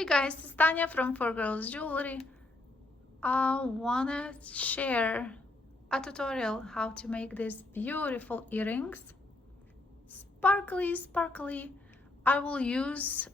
Hey guys, it's Tanya from 4Girls Jewelry. I wanna share a tutorial how to make these beautiful earrings. Sparkly. I will use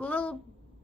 a little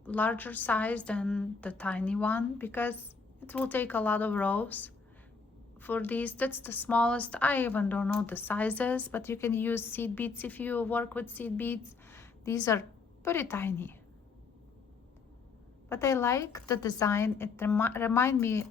larger size than the tiny one because it will take a lot of rows. For these, that's the smallest. I even don't know the sizes, but you can use seed beads if you work with seed beads. These are pretty tiny. But I like the design. It remind me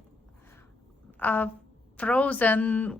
of frozen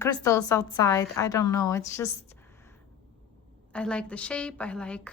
crystals outside. I don't know. It's just, I like the shape. I like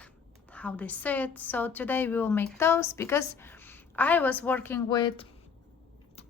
how they sit. So today we will make those because I was working with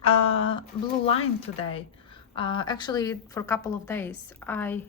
blue line today. Actually, for a couple of days. I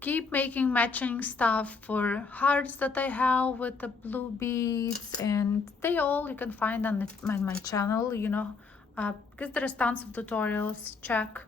keep making matching stuff for hearts that I have with the blue beads, and they all you can find on my channel, because there's tons of tutorials. Check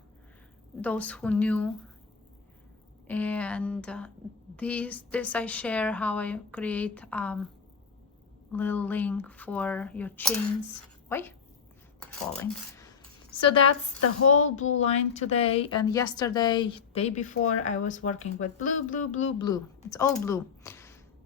those who knew. And this I share how I create little link for your chains. Wait, falling. So that's the whole blue line today, and yesterday, day before, I was working with blue. It's all blue.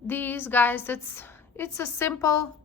These guys, it's a simple,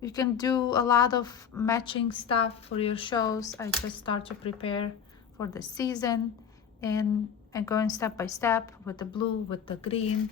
you can do a lot of matching stuff for your shows. I just start to prepare for the season, and I'm going step by step with the blue, with the green.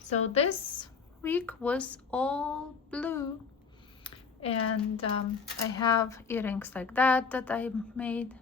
So this week was all blue. And I have earrings like that I made.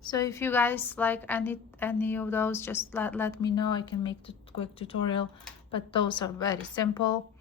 So if you guys like any of those, just let me know. I can make the quick tutorial, but those are very simple.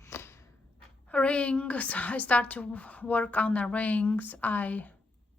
Rings, I start to work on the rings. I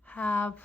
have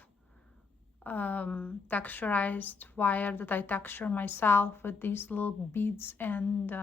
texturized wire that I texture myself with these little beads and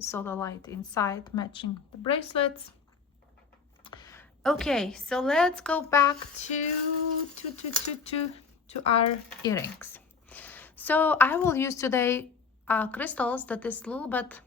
sodalite inside, matching the bracelets. Okay, so let's go back to our earrings. So I will use today crystals that is a little bit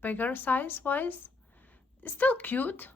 bigger size wise. It's still cute,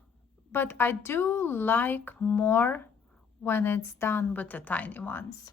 but I do like more when it's done with the tiny ones.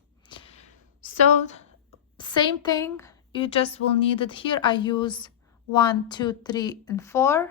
So same thing, you just will need it here. I use 1, 2, 3, and 4.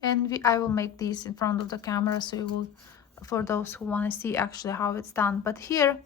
And I will make these in front of the camera so you will, for those who want to see actually how it's done. But here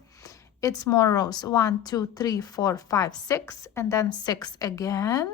it's more rows: 1, 2, 3, 4, 5, 6, and then 6 again,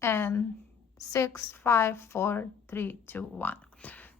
and 6, 5, 4, 3, 2, 1.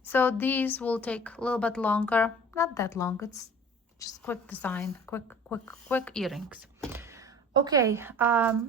So these will take a little bit longer, not that long. It's just quick design, quick earrings. Okay,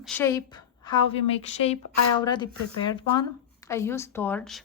shape, how we make shape. I already prepared one. I use torch.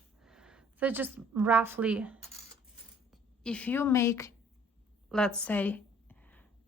So just roughly, if you make, let's say,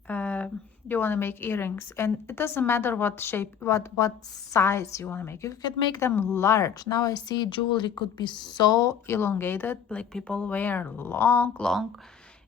you want to make earrings, and it doesn't matter what shape, what size you want to make. You could make them large. Now I see jewelry could be so elongated, like people wear long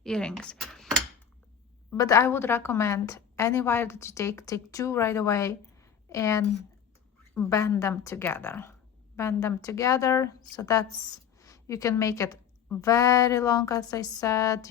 earrings. But I would recommend any wire that you take 2 right away and bend them together. So that's, you can make it very long, as I said,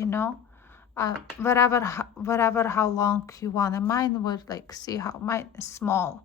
whatever how long you want. And mine would, like, see how mine is small.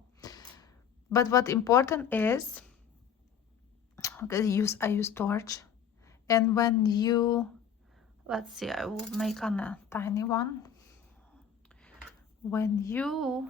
But what important is, okay, I use torch. And when you, let's see, I will make on a tiny one. When you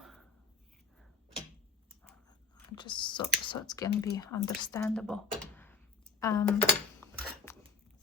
just so it can be understandable.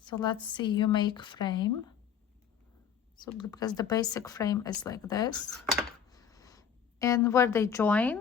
So let's see, you make frame. So because the basic frame is like this, and where they join,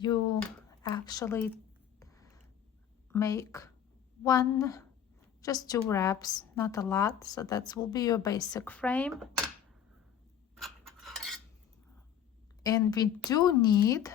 you actually make just 2 wraps, not a lot. So that will be your basic frame. And we do need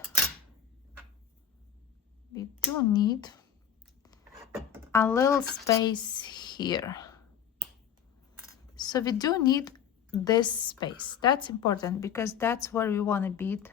a little space here. So we do need this space. That's important because that's where we want to bead.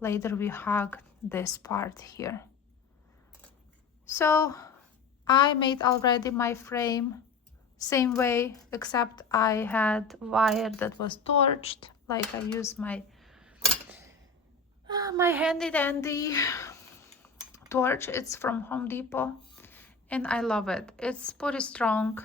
Later we hug this part here. So I made already my frame same way, except I had wire that was torched, like I used my my handy dandy torch. It's from Home Depot and I love it. It's pretty strong,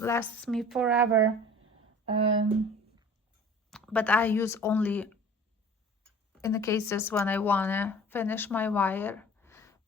lasts me forever, but I use only in the cases when I want to finish my wire.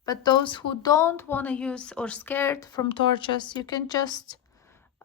But those who don't want to use or scared from torches, you can just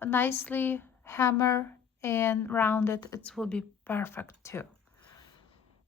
nicely hammer and round it. It will be perfect too.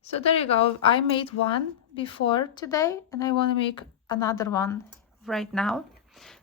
So there you go. I made one before today and I want to make another one right now.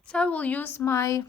So I will use my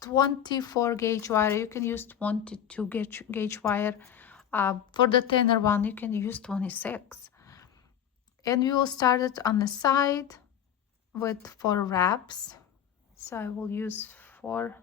24 gauge wire. You can use 22 gauge wire. For the thinner one, you can use 26. And we will start it on the side with 4 wraps. So I will use 4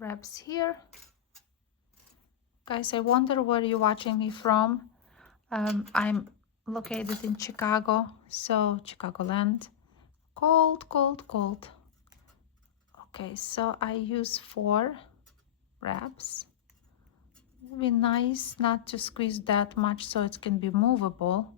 wraps here. Guys, I wonder where you're watching me from. I'm located in Chicago, so Chicagoland. Cold, cold, cold. Okay, so I use 4 wraps. It would be nice not to squeeze that much so it can be movable,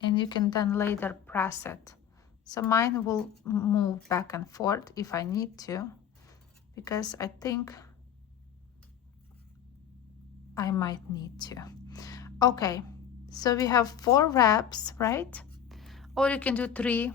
and you can then later press it. So mine will move back and forth if I need to, because I think I might need to. Okay, so we have 4 wraps, right? Or you can do 3,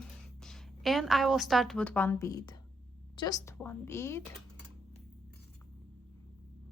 and I will start with 1 bead. Just 1 bead.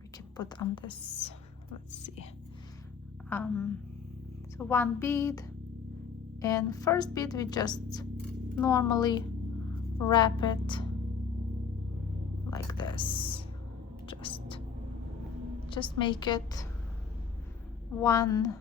We can put on this, let's see. So 1 bead, and first bead we just normally wrap it like this. Just make it 1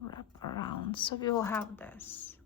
wrap around. So we will have this.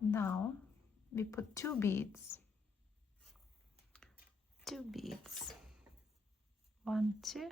Now we put 2 beads. 2 beads. 1, 2.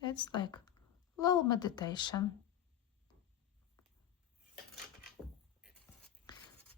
It's like a little meditation.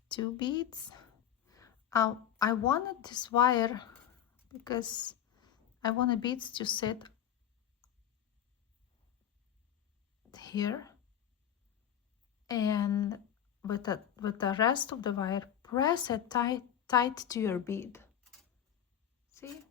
2 beads. I wanted this wire because I want the beads to sit here, and with the rest of the wire, press it tight to your bead. See?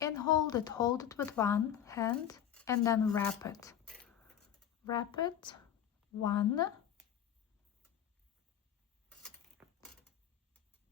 And hold it with one hand, and then wrap it. Wrap it. 1.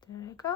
There you go.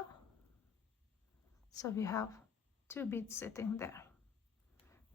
So we have 2 beads sitting there.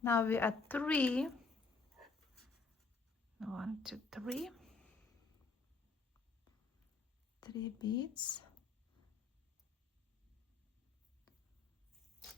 Now we add 3. 1, 2, 3. 3 beads.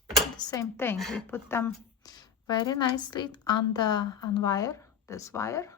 The same thing. We put them very nicely on this wire,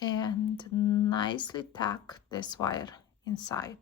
and nicely tack this wire inside,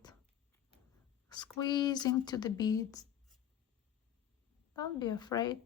squeezing to the beads. Don't be afraid.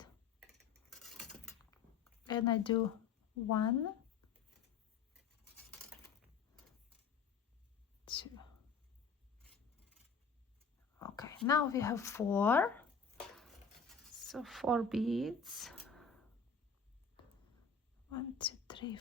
And I do 1, 2. Okay, now we have 4. So 4 beads. 1, 2, 3,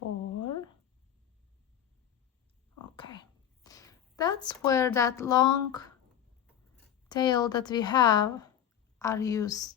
4. Okay, that's where that long tail that we have are used.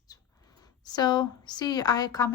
So see, I curve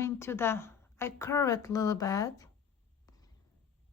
it a little bit,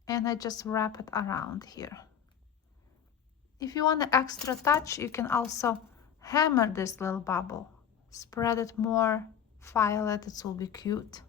and I just wrap it around here. If you want an extra touch, you can also hammer this little bubble, spread it more, file it, it will be cute.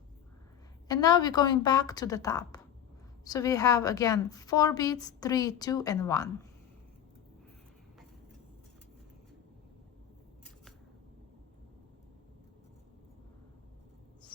And now we're going back to the top. So we have again 4 beads, 3, 2, and 1.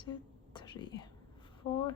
2, 3, 4,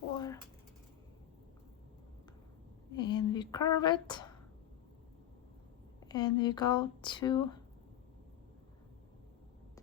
4, and we curve it, and we go to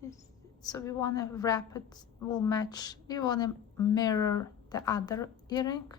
this So we want to wrap it, will match, we want to mirror the other earring,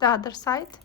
the other side.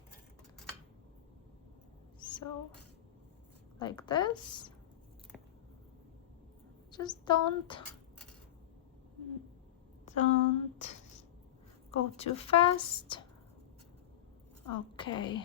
So like this. Just don't go too fast. Okay.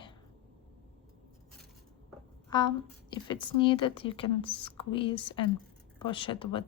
If it's needed, you can squeeze and push it with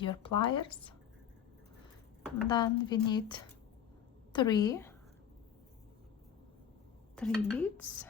your pliers. And then we need three beads.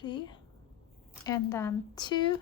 3 and then 2.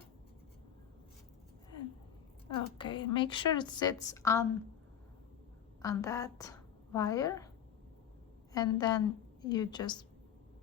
Okay, make sure it sits on that wire, and then you just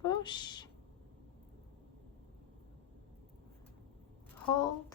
push, hold,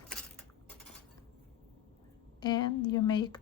and you make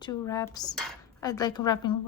2 wraps. I'd like wrapping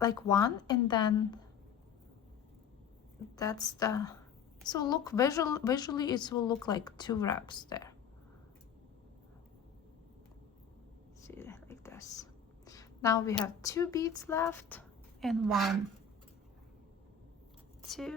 like 1, and then that's the, so look visually it will look like 2 wraps there. See, like this. Now we have 2 beads left, and 1, 2.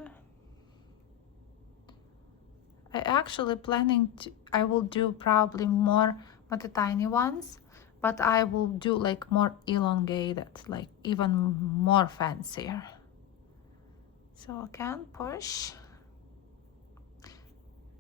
I actually planning to, I will do probably more with the tiny ones, but I will do like more elongated, like even more fancier. So again, push,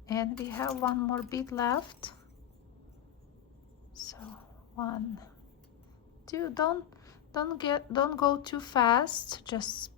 and we have 1 more bead left. So 1, 2. Don't go too fast, just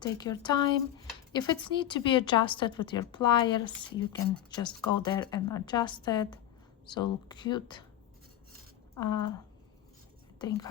take your time. If it's need to be adjusted with your pliers, you can just go there and adjust it. So cute. I think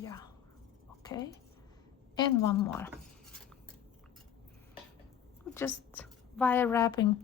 yeah, okay. And 1 more. Just wire wrapping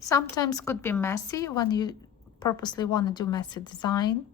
sometimes could be messy when you purposely want to do messy design,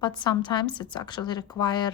but sometimes it's actually require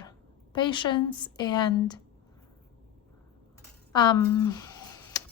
patience and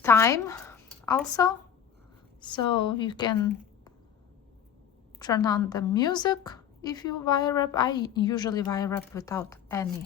time also. So you can turn on the music if you wire wrap. I usually wire wrap without any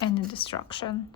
distraction.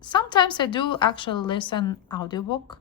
Sometimes I do actually listen audiobook.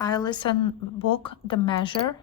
I listen book The Measure.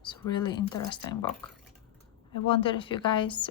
It's a really interesting book. I wonder if you guys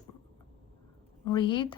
read.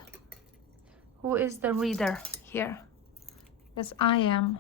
Who is the reader here? Because I am.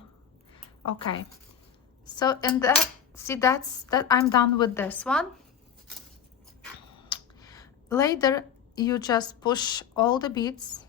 Okay. So and that, see, that's that. I'm done with this one. Later you just push all the beads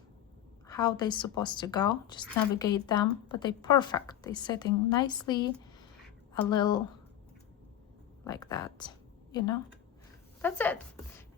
how they supposed to go, just navigate them, but they perfect, they sitting nicely, a little like that, you know. That's it.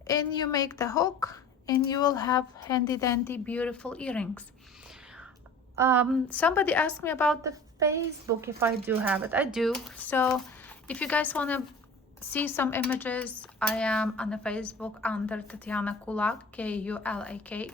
And you make the hook, and you will have handy dandy beautiful earrings. Somebody asked me about the Facebook, if I do have it. I do. So if you guys want to see some images, I am on the Facebook under Tatiana Kulak, Kulak,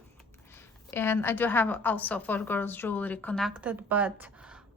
and I do have also 4Girls Jewelry connected, but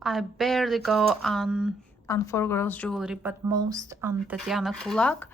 I barely go on 4Girls Jewelry, but most on Tatiana Kulak.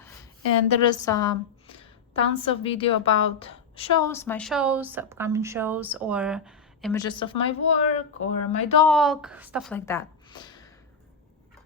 And there is tons of video about shows, my shows, upcoming shows, or images of my work or my dog, stuff like that.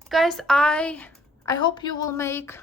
Guys, I hope you will make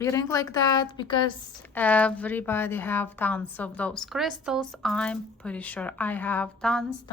earring like that, because everybody have tons of those crystals. I'm pretty sure I have tons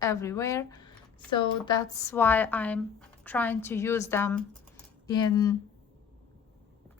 everywhere. So that's why I'm trying to use them in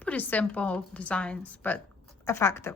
pretty simple designs, but effective.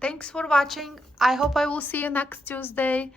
Thanks for watching. I hope I will see you next Tuesday.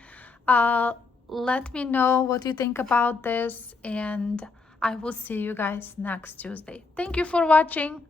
Let me know what you think about this, and I will see you guys next Tuesday. Thank you for watching.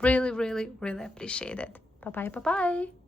Really, really, really appreciate it. Bye-bye, bye-bye.